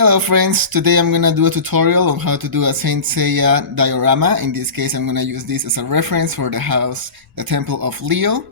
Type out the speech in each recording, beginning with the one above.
Hello friends, today I'm gonna do a tutorial on how to do a Saint Seiya diorama. In this case I'm gonna use this as a reference for the house, the Temple of Leo.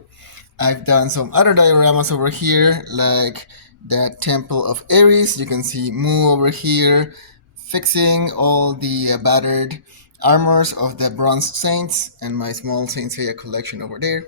I've done some other dioramas over here like the Temple of Ares. You can see Mu over here fixing all the battered armors of the bronze saints and my small Saint Seiya collection over there.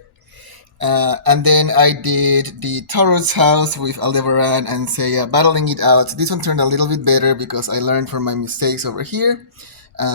And then I did the Taurus house with Aldebaran and Seiya battling it out. This one turned a little bit better because I learned from my mistakes over here.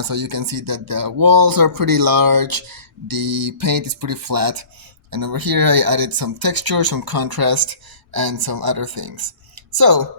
So you can see that the walls are pretty large, the paint is pretty flat, and over here I added some texture, some contrast, and some other things. So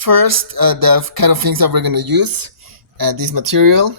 first, the kind of things that we're going to use, this material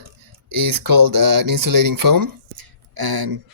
is called an insulating foam, and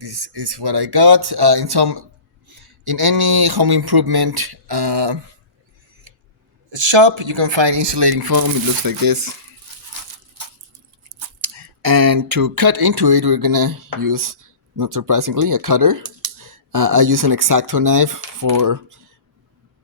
this is what I got. In any home improvement shop, you can find insulating foam. It looks like this. And to cut into it, we're gonna use, not surprisingly, a cutter. I use an X-Acto knife for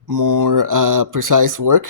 more precise work.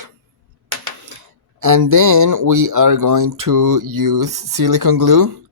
And then we are going to use silicone glue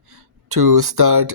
to start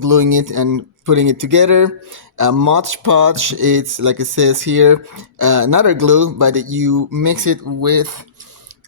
gluing it and putting it together. Mod Podge, it's like it says here, another glue, but you mix it with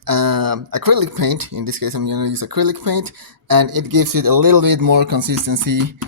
acrylic paint. In this case, I'm going to use acrylic paint, and it gives it a little bit more consistency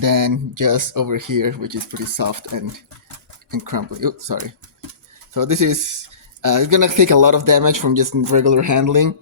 than just over here, which is pretty soft and crumbly. Oops, sorry. So this is it's gonna take a lot of damage from just regular handling,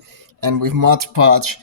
and with Mod Podge,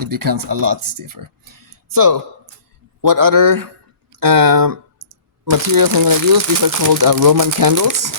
it becomes a lot stiffer. So what other materials I'm going to use? These are called Roman candles.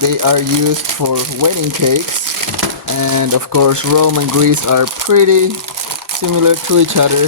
They are used for wedding cakes, and of course Rome and Greece are pretty similar to each other.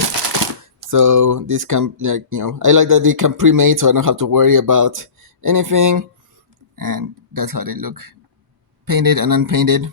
So this can, I like that they come pre-made, so I don't have to worry about anything. And that's how they look, painted and unpainted.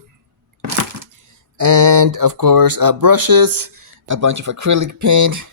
And of course brushes, a bunch of acrylic paint,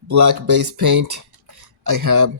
black base paint. I have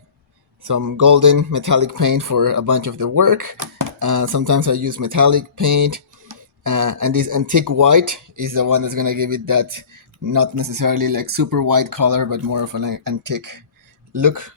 some golden metallic paint for a bunch of the work. Sometimes I use metallic paint, and this antique white is the one that's gonna give it that not necessarily like super white color, but more of an antique look.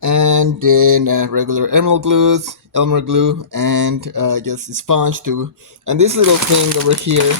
And then regular Elmer glue, and just a sponge too. And this little thing over here,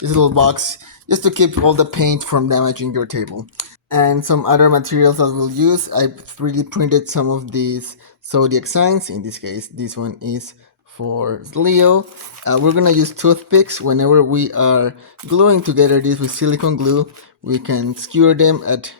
this little box, just to keep all the paint from damaging your table. And some other materials that we'll use. I 3D printed some of these zodiac signs. In this case, this one is for Leo. We're gonna use toothpicks whenever we are gluing together this with silicone glue. We can skewer them at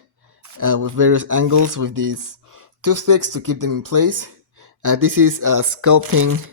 with various angles with these toothpicks to keep them in place. This is a sculpting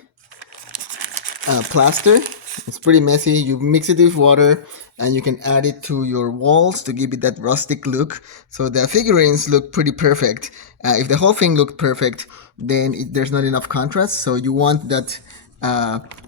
plaster. It's pretty messy. You mix it with water and you can add it to your walls to give it that rustic look. So the figurines look pretty perfect. If the whole thing looked perfect, then there's not enough contrast. So you want that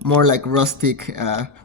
more like rustic,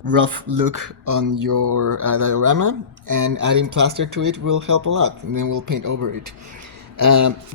rough look on your diorama, and adding plaster to it will help a lot, and then we'll paint over it.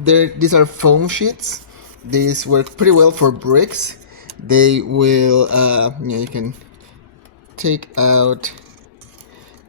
These are foam sheets. These work pretty well for bricks. They will, you can take out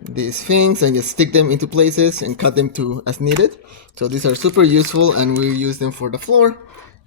these things and just stick them into places and cut them to as needed. So these are super useful, and we use them for the floor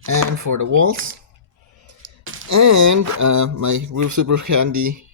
and for the walls. And my real super handy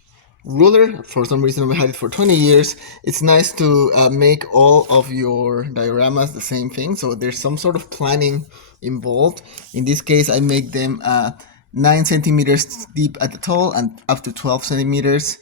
ruler. For some reason I've had it for 20 years. It's nice to make all of your dioramas the same thing, so there's some sort of planning involved. In this case I make them 9 centimeters deep at the tall and up to 12 centimeters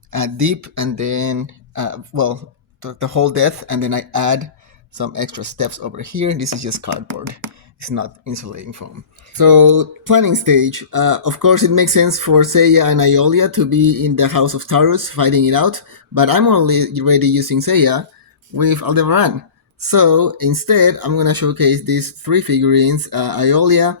deep, and then the whole depth, and then I add some extra steps over here. This is just cardboard. It's not insulating foam. So planning stage. Of course, it makes sense for Seiya and Aiolia to be in the House of Taurus fighting it out, but I'm already using Seiya with Aldebaran. So instead, I'm going to showcase these 3 figurines, Aiolia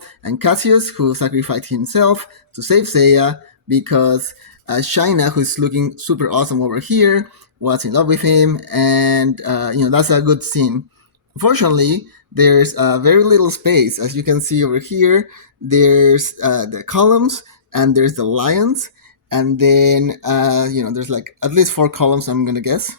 and Cassios, who sacrificed himself to save Seiya because Shaina, who's looking super awesome over here, was in love with him, and that's a good scene. Unfortunately, there's very little space. As you can see over here, there's the columns and there's the lions, and then there's like at least 4 columns, I'm gonna guess,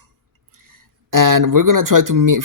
and we're gonna try to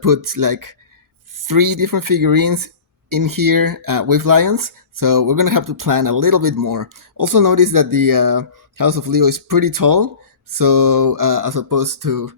put like 3 different figurines in here with lions. So we're gonna have to plan a little bit more. Also notice that the House of Leo is pretty tall, so as opposed to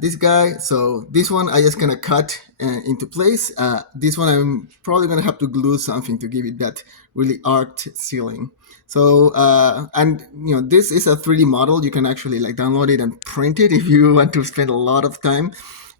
this guy. So this one I just gonna cut into place. This one I'm probably gonna have to glue something to give it that really arced ceiling. So and this is a 3D model. You can actually like download it and print it if you want to spend a lot of time.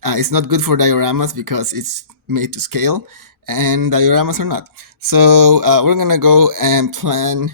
It's not good for dioramas because it's made to scale, and dioramas are not. So we're gonna go and plan.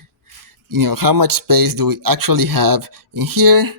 How much space do we actually have in here,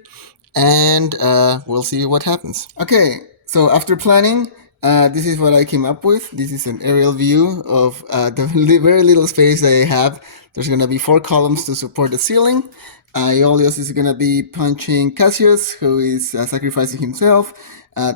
and we'll see what happens. Okay, so after planning, this is what I came up with. This is an aerial view of the very little space that I have. There's going to be 4 columns to support the ceiling. Aiolia is going to be punching Cassios, who is sacrificing himself.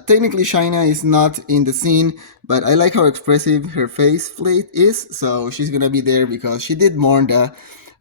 Technically, Shaina is not in the scene, but I like how expressive her face plate is, so she's going to be there because she did mourn the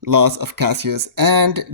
loss of Cassius. And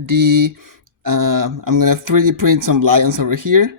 I'm gonna 3D print some lions over here.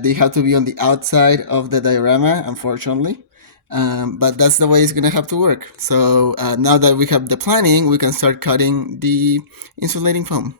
They have to be on the outside of the diorama, unfortunately. But that's the way it's gonna have to work. So now that we have the planning, we can start cutting the insulating foam.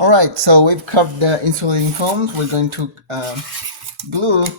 All right, so we've covered the insulating foams. We're going to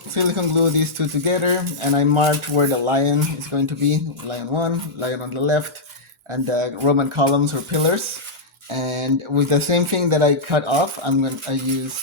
silicone glue these two together, and I marked where the lion is going to be. Lion 1, lion on the left, and the Roman columns or pillars. And with the same thing that I cut off, I use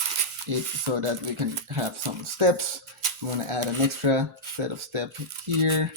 it so that we can have some steps. I'm gonna add an extra set of steps here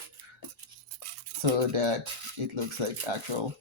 so that it looks like actual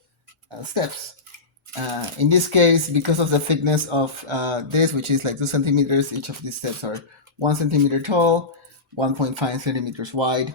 steps. In this case, because of the thickness of this, which is like 2 centimeters, each of these steps are 1 centimeter tall, 1.5 centimeters wide.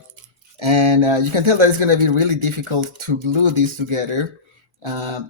And you can tell that it's going to be really difficult to glue these together.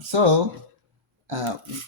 So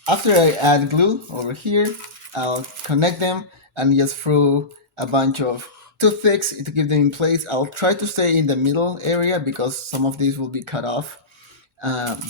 after I add glue over here, I'll connect them and just throw a bunch of toothpicks to keep them in place. I'll try to stay in the middle area because some of these will be cut off.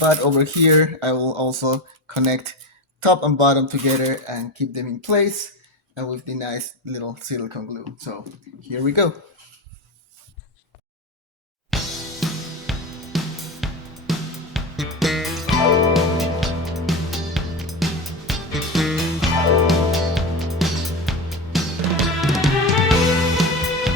But over here, I will also connect top and bottom together and keep them in place with the nice little silicone glue. So here we go.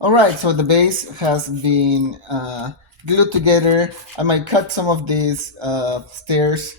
All right, so the base has been glued together. I might cut some of these stairs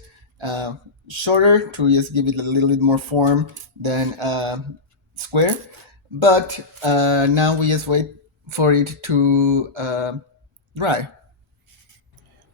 shorter to just give it a little bit more form than square. But now we just wait for it to dry.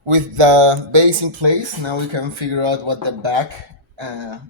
With the base in place, now we can figure out what the back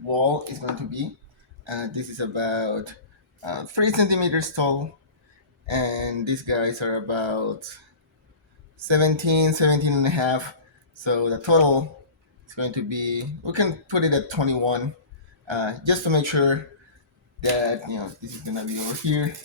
wall is going to be. This is about 3 centimeters tall, and these guys are about 17 and a half. So the total is going to be, we can put it at 21, just to make sure that, this is gonna be over here.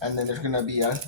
And then there's gonna be a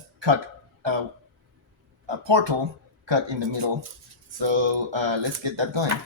portal cut in the middle. So let's get that going.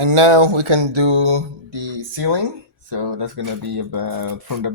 And now we can do the ceiling. So that's gonna be about from the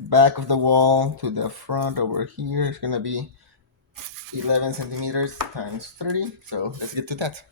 back of the wall to the front over here. It's gonna be 11 centimeters times 30. So let's get to that.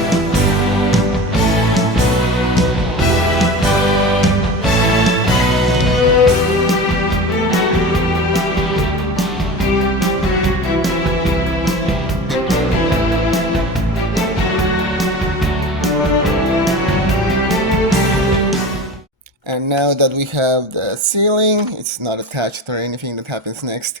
And now that we have the ceiling, it's not attached or anything that happens next.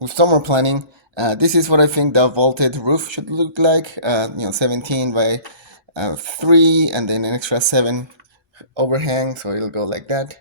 With summer planning, this is what I think the vaulted roof should look like. 17 by 3, and then an extra 7 overhang, so it'll go like that.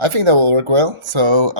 I think that will work well. So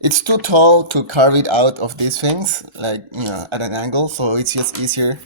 it's too tall to carve it out of these things, like at an angle. So it's just easier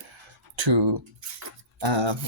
to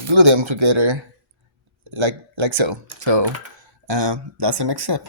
glue them together, like so. So that's the next step.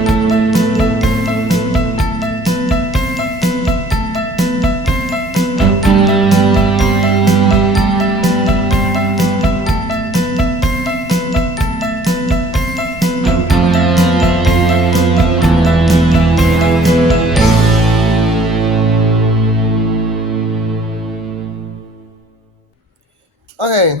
Okay,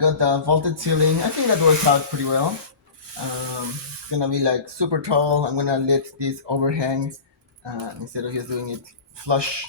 got the vaulted ceiling. I think that works out pretty well. It's gonna be like super tall. I'm gonna let this overhang instead of just doing it flush.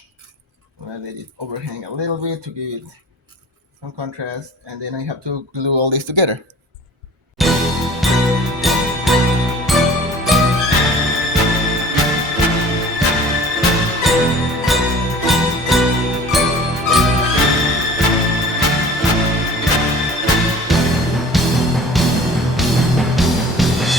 I'm gonna let it overhang a little bit to give it some contrast, and then I have to glue all this together.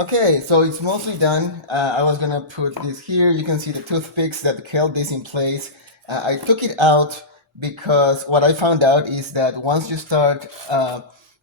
Okay, so it's mostly done. I was gonna put this here. You can see the toothpicks that held this in place. I took it out because what I found out is that once you start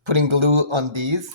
putting glue on these,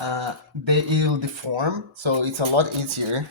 it'll deform. So it's a lot easier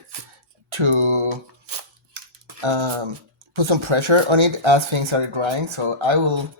to put some pressure on it as things are drying. So I will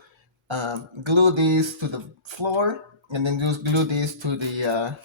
glue these to the floor and then just glue these to the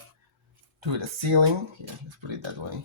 ceiling. Yeah, let's put it that way.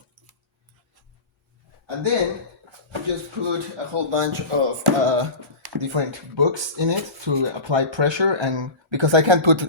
And then just put a whole bunch of different books in it to apply pressure. And because I can't put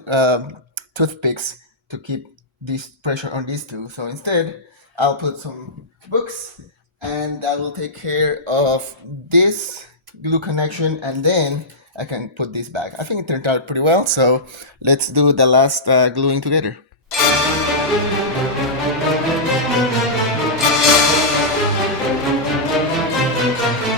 toothpicks to keep this pressure on these two, so instead I'll put some books, and that will take care of this glue connection, and then I can put this back. I think it turned out pretty well, so let's do the last gluing together.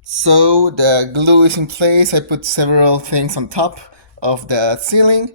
So the glue is in place. I put several things on top of the ceiling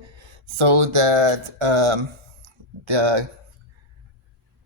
so that the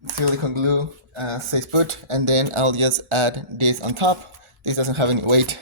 silicone glue stays put, and then I'll just add this on top. This doesn't have any weight,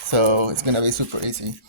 so it's gonna be super easy.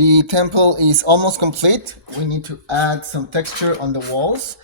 The temple is almost complete. We need to add some texture on the walls.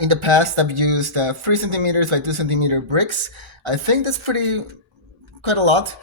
In the past, I've used 3 centimeters by 2 centimeter bricks. I think that's quite a lot,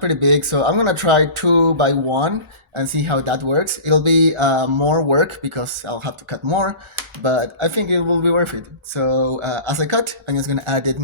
pretty big. So I'm gonna try 2 by 1 and see how that works. It'll be more work because I'll have to cut more, but I think it will be worth it. So as I cut, I'm just gonna add it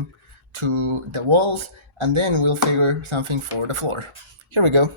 to the walls, and then we'll figure something for the floor. Here we go.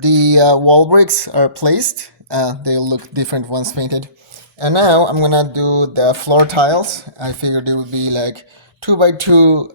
The wall bricks are placed. They'll look different once painted. And now I'm gonna do the floor tiles. I figured it would be like 2 by 2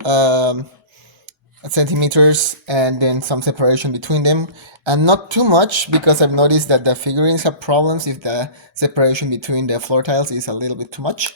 centimeters and then some separation between them. And not too much because I've noticed that the figurines have problems if the separation between the floor tiles is a little bit too much.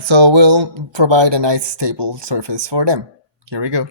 So we'll provide a nice stable surface for them. Here we go.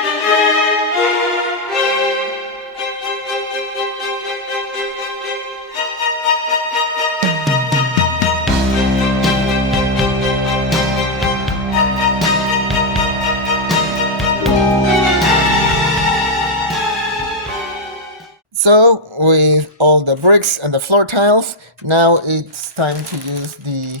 So with all the bricks and the floor tiles, now it's time to use the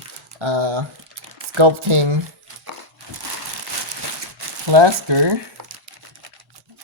sculpting plaster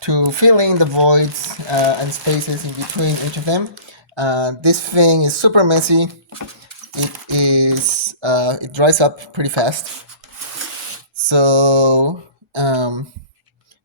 to fill in the voids and spaces in between each of them. This thing is super messy. It dries up pretty fast. So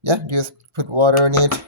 yeah, just put water in it.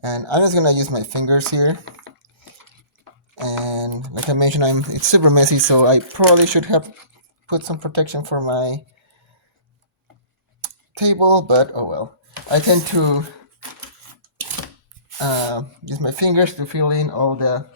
And I'm just gonna use my fingers here. And like I mentioned, it's super messy, so I probably should have put some protection for my table, but oh well. I tend to use my fingers to fill in all the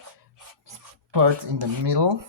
parts in the middle,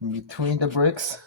in between the bricks,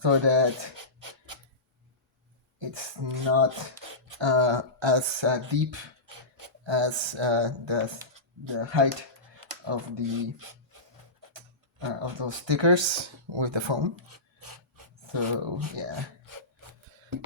so that it's not as deep as the height of those stickers with the foam. So yeah,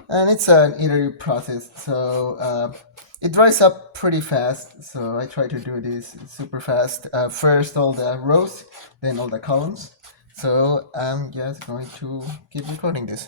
and it's an iterative process. So it dries up pretty fast. So I try to do this super fast. First all the rows, then all the columns. So I'm just going to keep recording this.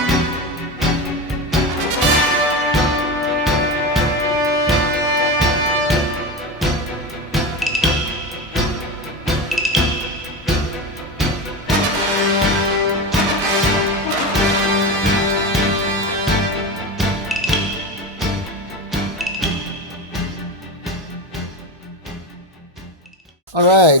All right,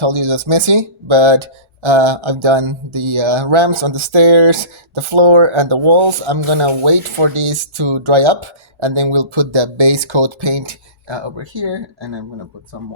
told you that's messy, but I've done the ramps on the stairs, the floor, and the walls. I'm gonna wait for these to dry up, and then we'll put the base coat paint over here, and I'm gonna put some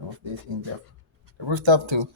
of this in there the rooftop to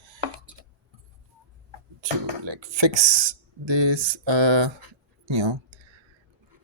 like fix this you know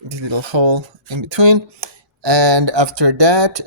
this little hole in between. And after that,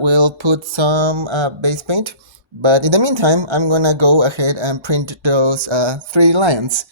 we'll put some base paint. But in the meantime, I'm gonna go ahead and print those 3 lions.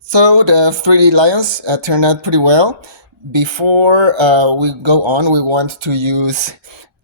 So the 3D lions turned out pretty well. Before we go on, we want to use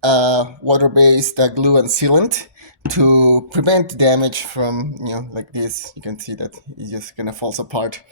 water-based glue and sealant to prevent damage from, like this. You can see that it just kind of falls apart.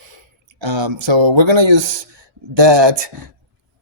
So we're gonna use that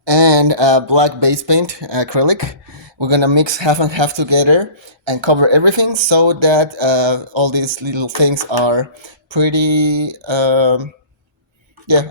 and black base paint, acrylic. We're gonna mix half and half together and cover everything so that all these little things are pretty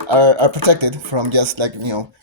are protected from just like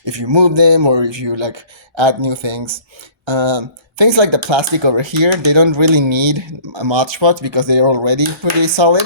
if you move them or if you like add new things. Things like the plastic over here, they don't really need a Mod Podge because they're already pretty solid,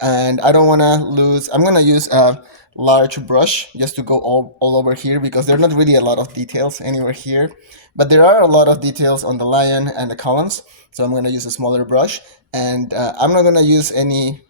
and I don't want to lose. I'm gonna use a large brush just to go all over here because there are not really a lot of details anywhere here, but there are a lot of details on the lion and the columns, so I'm gonna use a smaller brush. And I'm not gonna use any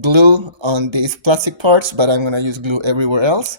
glue on these plastic parts, but I'm gonna use glue everywhere else,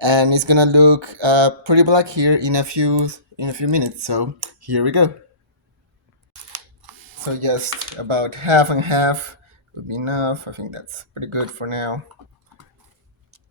and it's gonna look pretty black here in a few minutes. So here we go. So just about half and half would be enough. I think that's pretty good for now.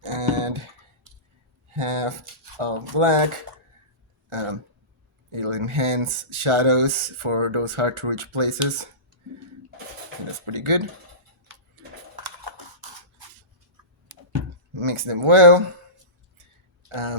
And half of black. It'll enhance shadows for those hard to reach places. I think that's pretty good. Mix them well.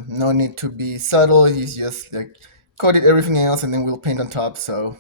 No need to be subtle. It's just like coated everything else and then we'll paint on top. So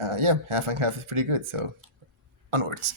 yeah, half and half is pretty good. So onwards.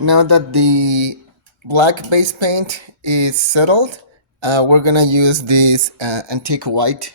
Now that the black base paint is settled, we're gonna use this antique white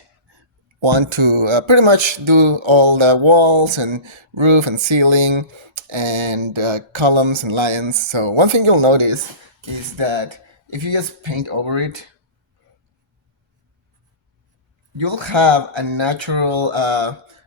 one to pretty much do all the walls and roof and ceiling and columns and lions. So one thing you'll notice is that if you just paint over it, you'll have a natural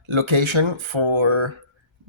location for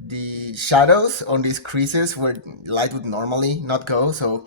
the shadows on these creases where light would normally not go. So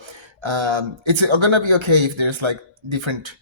it's gonna be okay if there's like different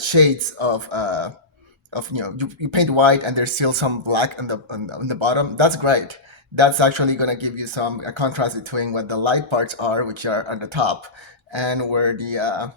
shades of you paint white and there's still some black on the bottom. That's great. That's actually gonna give you some contrast between what the light parts are, which are on the top, and where the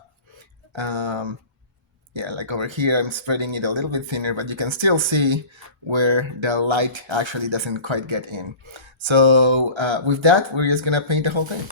yeah, like over here, I'm spreading it a little bit thinner, but you can still see where the light actually doesn't quite get in. So with that, we're just gonna paint the whole thing.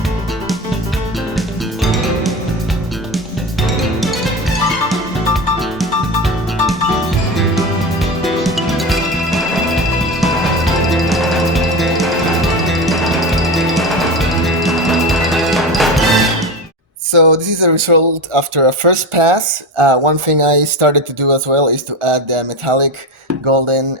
So this is a result after a first pass. One thing I started to do as well is to add the metallic golden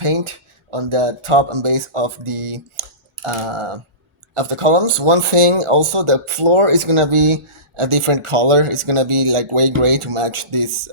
paint on the top and base uh, of the columns. One thing also, the floor is gonna be a different color. It's gonna be like way gray to match this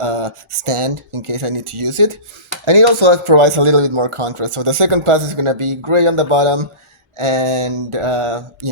stand in case I need to use it. And it also provides a little bit more contrast. So the second pass is gonna be gray on the bottom and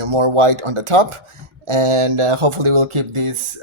more white on the top. And hopefully we'll keep these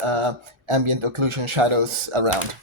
ambient occlusion shadows around.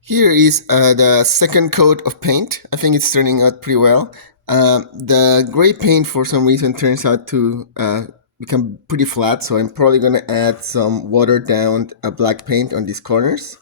Here is the second coat of paint. I think it's turning out pretty well. The gray paint for some reason turns out to become pretty flat, so I'm probably going to add some watered down black paint on these corners,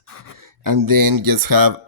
and then just have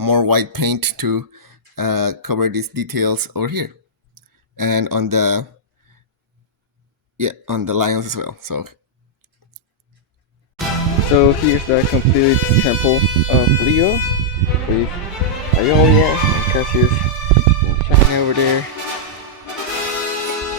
more white paint to cover these details over here, and on the lines as well. So here's the completed sample of Leo with Aiolia and Cassios and Shaina over there,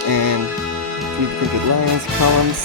and 3D printed lines, columns,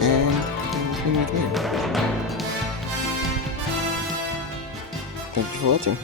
and everything right there. Thank you for watching.